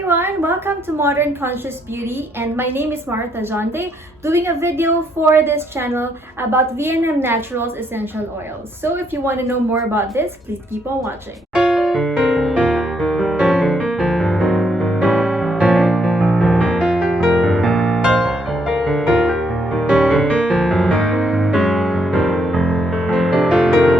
everyone! Welcome to Modern Conscious Beauty, and my name is Martha Jonte, doing a video for this channel about V&M Naturals essential oils. So if you want to know more about this, please keep on watching.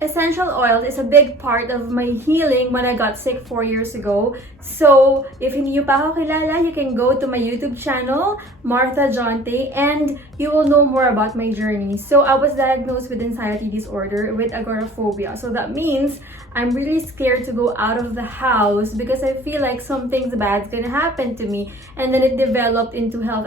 Essential oils is a big part of my healing when I got sick 4 years ago. So, if hindi nyo pa ako kilala, you can go to my YouTube channel, Martha Jonte, and you will know more about my journey. So, I was diagnosed with anxiety disorder with agoraphobia. So, that means I'm really scared to go out of the house because I feel like something bad's gonna happen to me. And then it developed into health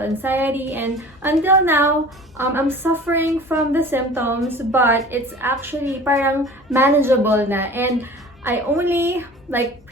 anxiety, and until now, I'm suffering from the symptoms, but it's actually parang manageable na, and I only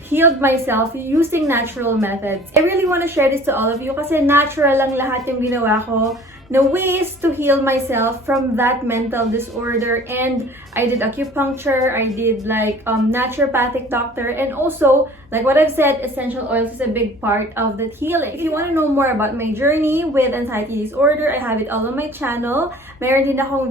healed myself using natural methods. I really want to share this to all of you kasi natural lang lahat yung ginawa ko na ways to heal myself from that mental disorder. And I did acupuncture, I did naturopathic doctor, and also, like what I've said, essential oils is a big part of that healing. If you want to know more about my journey with anxiety disorder, I have it all on my channel. Meron din akong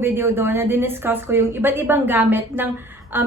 video doon na diniscuss ko yung iba't ibang gamit ng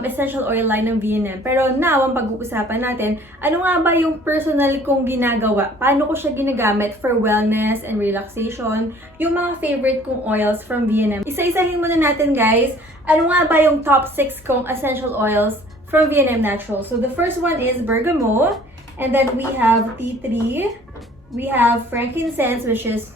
essential oil line ng V&M. Pero now, ang pag-uusapan natin, ano nga ba yung personal kong ginagawa? Paano ko siya ginagamit for wellness and relaxation? Yung mga favorite kong oils from V&M. Isa-isahin muna natin, guys. Ano nga ba yung top 6 kong essential oils from V&M Naturals? So, the first one is bergamot. And then, we have tea tree. We have frankincense, which is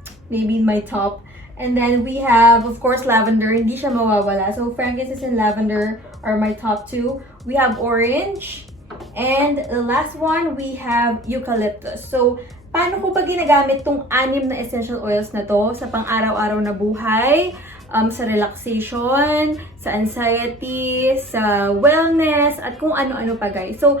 maybe my top. And then we have, of course, lavender. Hindi siya mawawala. So, frankincense and lavender are my top 2. We have orange. And the last one, we have eucalyptus. So, paano ko ba ginagamit tong 6 na essential oils na to sa pang-araw-araw na buhay? Sa relaxation, sa anxiety, sa wellness, at kung ano-ano pa, guys. So,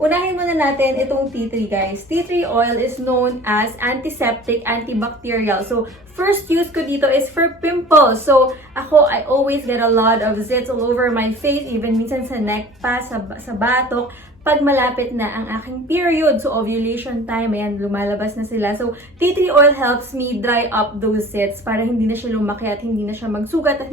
unahin muna natin itong tea tree, guys. Tea tree oil is known as antiseptic, antibacterial. So, first use ko dito is for pimples. So, I always get a lot of zits all over my face, even minsan sa neck pa, sa batok, pag malapit na ang aking period. So, ovulation time, ayan, lumalabas na sila. So, tea tree oil helps me dry up those zits para hindi na siya lumaki at hindi na siya magsugat at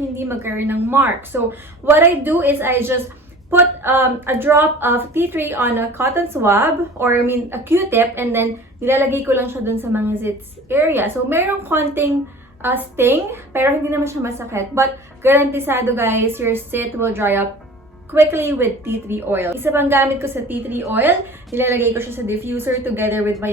hindi magkaroon ng mark. So, what I do is I just put a drop of tea tree on a cotton swab, or a Q-tip, and then nilalagay ko lang siya dun sa mga zits area. So, merong konting sting, pero hindi naman siya masakit. But, garantisado, guys, your zit will dry up quickly with tea tree oil. Isa pang gamit ko sa tea tree oil, nilalagay ko siya sa diffuser together with my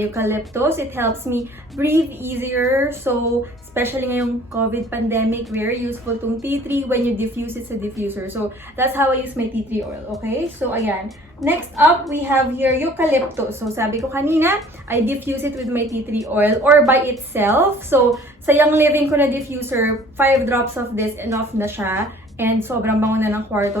eucalyptus. It helps me breathe easier. So, especially ngayong COVID pandemic, very useful tong tea tree when you diffuse it sa diffuser. So, that's how I use my tea tree oil. Okay? So, ayan. Next up, we have here eucalyptus. So, sabi ko kanina, I diffuse it with my tea tree oil or by itself. So, sa Young Living ko na diffuser, 5 drops of this, enough na siya. And sobrang bango na ng kwarto.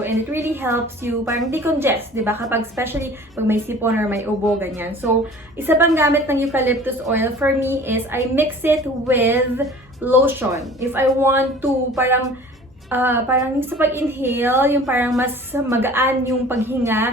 And it really helps you parang decongest, di ba? Kapag, especially pag may sipon or may ubo, ganyan. So, isa pang gamit ng eucalyptus oil for me is I mix it with lotion. If I want to parang sa pag-inhale, yung parang mas magaan yung paghinga,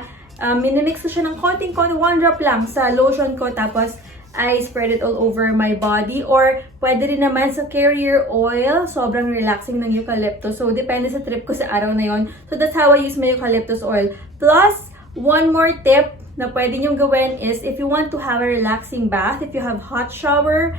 minimix ko siya ng konting 1 drop lang sa lotion ko, tapos I spread it all over my body. Or pwede rin naman sa carrier oil, sobrang relaxing ng eucalyptus. So, depende sa trip ko sa araw na yon. So, that's how I use my eucalyptus oil. Plus, one more tip na pwede nyong gawin is if you want to have a relaxing bath, if you have hot shower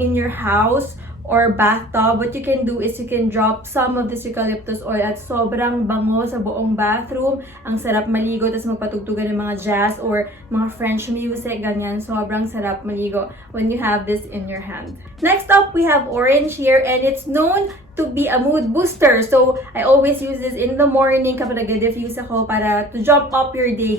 in your house or bathtub, what you can do is you can drop some of this eucalyptus oil at sobrang bango sa buong bathroom. Ang sarap maligo, tapos magpatugtugan ng mga jazz or mga French music, ganyan. Sobrang sarap maligo when you have this in your hand. Next up, we have orange here, and it's known to be a mood booster. So, I always use this in the morning kapag nag-diffuse ako para to jump up your day.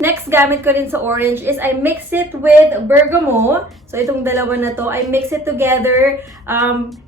Next gamit ko rin sa orange is I mix it with bergamot. So, itong dalawa na to, I mix it together.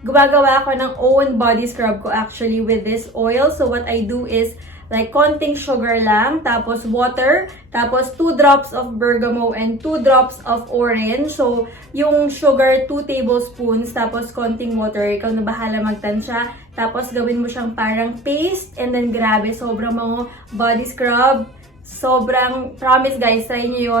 Gumagawa ako ng own body scrub ko actually with this oil. So, what I do is konting sugar lang, tapos water, tapos 2 drops of bergamot and 2 drops of orange. So, yung sugar, 2 tablespoons, tapos konting water. Ikaw na bahala magtansya. Tapos, gawin mo siyang parang paste, and then grabe, sobrang mga body scrub. Sobrang, promise guys, try nyo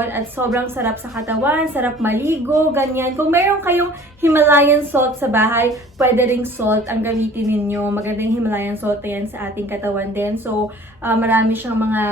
yun. At sobrang sarap sa katawan, sarap maligo, ganyan. Kung mayroon kayong Himalayan salt sa bahay, pwede ring salt ang gamitin ninyo. Magandang Himalayan salt na yan sa ating katawan din. So, marami siyang mga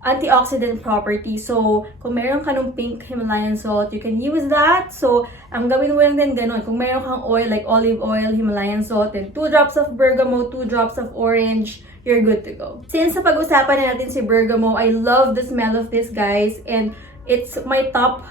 antioxidant property. So, kung meron ka ng pink Himalayan salt, you can use that. So, ang gawin mo lang din ganun. Kung meron kang oil, like olive oil, Himalayan salt, and 2 drops of bergamot, 2 drops of orange, you're good to go. Since sa pag-usapan na natin si bergamot, I love the smell of this, guys. And it's my top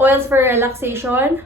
oils for relaxation.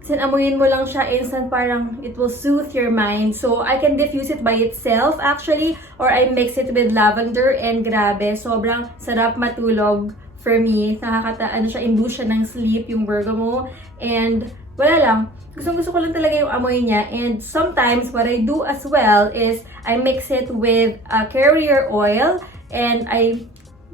Sinamuyin mo lang siya, instant parang it will soothe your mind. So, I can diffuse it by itself actually, or I mix it with lavender, and grabe, sobrang sarap matulog for me. Nakakataan siya, induce siya ng sleep, yung bergamot. And, wala lang. Gusto ko lang talaga yung amoy niya. And sometimes, what I do as well is, I mix it with carrier oil, and I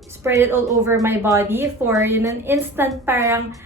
spread it all over my body for, yun, an instant parang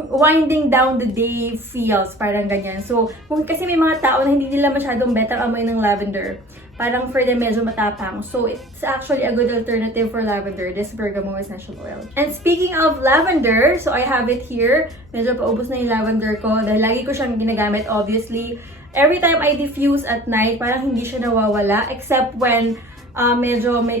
winding down the day feels, parang ganyan. So, kung kasi may mga tao na hindi nila masyadong better amoy ng lavender, parang for them medyo matapang. So, it's actually a good alternative for lavender, this bergamot essential oil. And speaking of lavender, so I have it here. Medyo paubos na yung lavender ko dahil lagi ko siyang ginagamit, obviously. Every time I diffuse at night, parang hindi siya nawawala, except when medyo may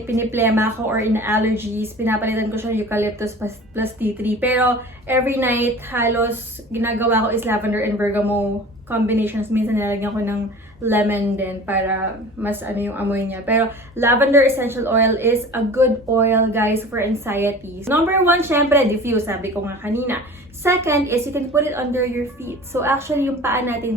piniplema ako or ina-allergies, pinapalitan ko siya eucalyptus plus tea tree. Pero every night, halos ginagawa ko is lavender and bergamot combinations. Minsan nilalagyan ko ng lemon din para mas yung amoy niya. Pero lavender essential oil is a good oil, guys, for anxiety. Number 1, syempre, diffuse, sabi ko nga kanina. Second is you can put it under your feet. So actually, yung paa natin,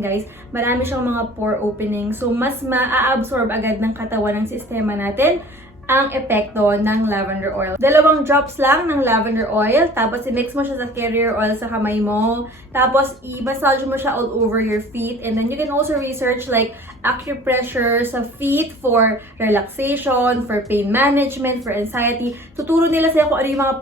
guys, marami siyang mga pore opening. So mas ma-absorb agad ng katawan ng sistema natin ang epekto ng lavender oil. 2 drops lang ng lavender oil, tapos i-mix mo siya sa carrier oil sa kamay mo, tapos i-massage mo siya all over your feet, and then you can also research like acupressure sa feet for relaxation, for pain management, for anxiety. Tuturo nila sa'yo kung ano yung mga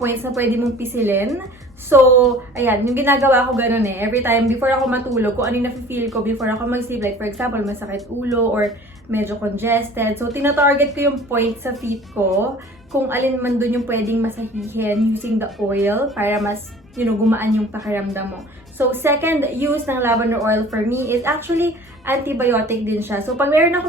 points na pwede mong pisilin. So, ayan, yung ginagawa ko ganun eh. Every time, before ako matulog, kung ano yung nafe-feel ko before ako mag-sleep, like for example, masakit ulo or medyo congested. So, tina-target ko yung point sa feet ko kung alin man dun yung pwedeng masahihin using the oil para mas, gumaan yung pakiramdam mo. So, second use ng lavender oil for me is actually antibiotic din siya. So, pag meron ako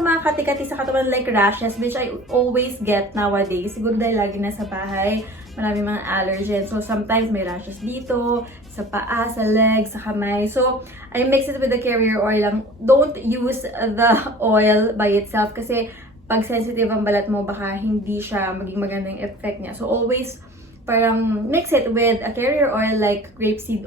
mga kati-kati sa katawan like rashes, which I always get nowadays, siguro dahil lagi nasa bahay, marami mga allergens. So, sometimes may rashes dito, sa paa, sa legs, sa kamay. So, I mix it with the carrier oil lang. Don't use the oil by itself kasi pag sensitive ang balat mo, baka hindi siya maging magandang effect niya. So, always parang mix it with a carrier oil like grapeseed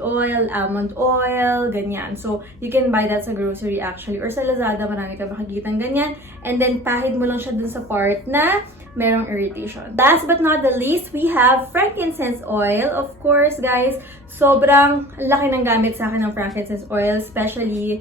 oil, almond oil, ganyan. So, you can buy that sa grocery actually. Or sa Lazada, marami ka makikita ganyan. And then, pahid mo lang siya dun sa part na merong irritation. Last but not the least, we have frankincense oil. Of course, guys, sobrang laki ng gamit sa akin ng frankincense oil, especially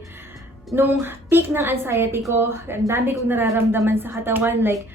nung peak ng anxiety ko. Ang dami kong nararamdaman sa katawan, like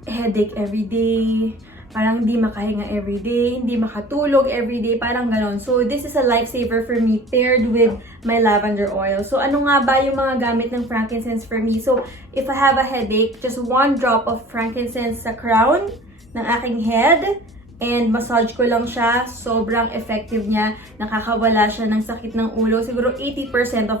headache every day, parang hindi makahinga everyday, hindi makatulog everyday, parang ganon. So, this is a lifesaver for me paired with my lavender oil. So, ano nga ba yung mga gamit ng frankincense for me? So, if I have a headache, just 1 drop of frankincense sa crown ng aking head and massage ko lang siya. Sobrang effective niya. Nakakawala siya ng sakit ng ulo. Siguro 80% of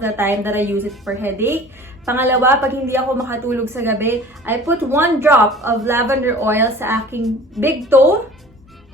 the time that I use it for headache. Pangalawa, pag hindi ako makatulog sa gabi, I put 1 drop of lavender oil sa aking big toe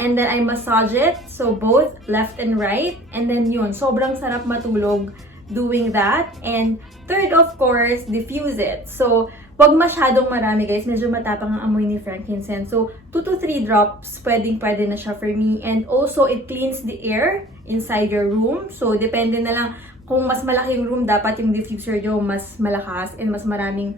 and then I massage it. So, both left and right. And then yun, sobrang sarap matulog doing that. And third, of course, diffuse it. So, wag masyadong marami, guys. Medyo matapang ang amoy ni frankincense. So, 2 to 3 drops, pwede na siya for me. And also, it cleans the air inside your room. So, depende na lang. Kung mas malaki yung room, dapat yung diffuser nyo mas malakas and mas maraming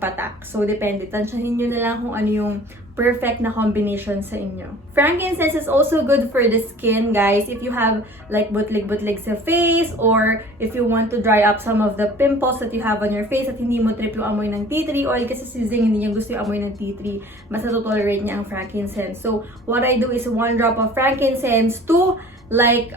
patak. So, depende. Tansyahin nyo na lang kung ano yung perfect na combination sa inyo. Frankincense is also good for the skin, guys. If you have like butlig-butlig sa face or if you want to dry up some of the pimples that you have on your face at hindi mo trip yung amoy ng tea tree oil kasi si Zing hindi niya gusto yung amoy ng tea tree, mas na-tolerate niya ang frankincense. So, what I do is 1 drop of frankincense to like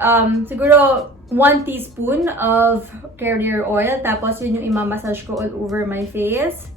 siguro 1 teaspoon of carrier oil. Tapos, yun yung imamassage ko all over my face.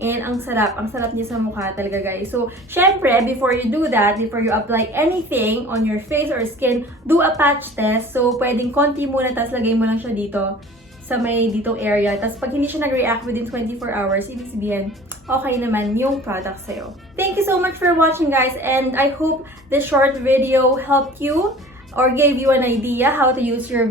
And ang sarap niya sa mukha talaga guys. So, syempre, before you do that, before you apply anything on your face or skin, do a patch test. So, pwedeng konti muna, tapos lagay mo lang siya dito sa may ditong area. Tapos, pag hindi siya nag-react within 24 hours, ibig sabihin, okay naman yung product sa'yo. Thank you so much for watching guys, and I hope this short video helped you or gave you an idea how to use your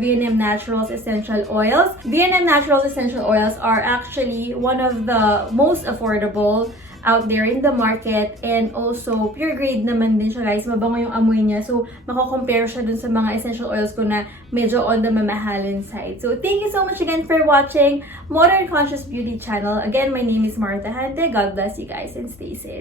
V&M Naturals essential oils. V&M Naturals essential oils are actually one of the most affordable out there in the market, and also pure grade naman din siya guys. Mabango yung amoy niya, so mako-compare siya dun sa mga essential oils ko na medyo on the mamahalin side. So thank you so much again for watching Modern Conscious Beauty channel. Again, my name is Martha Hante. God bless you guys and stay safe.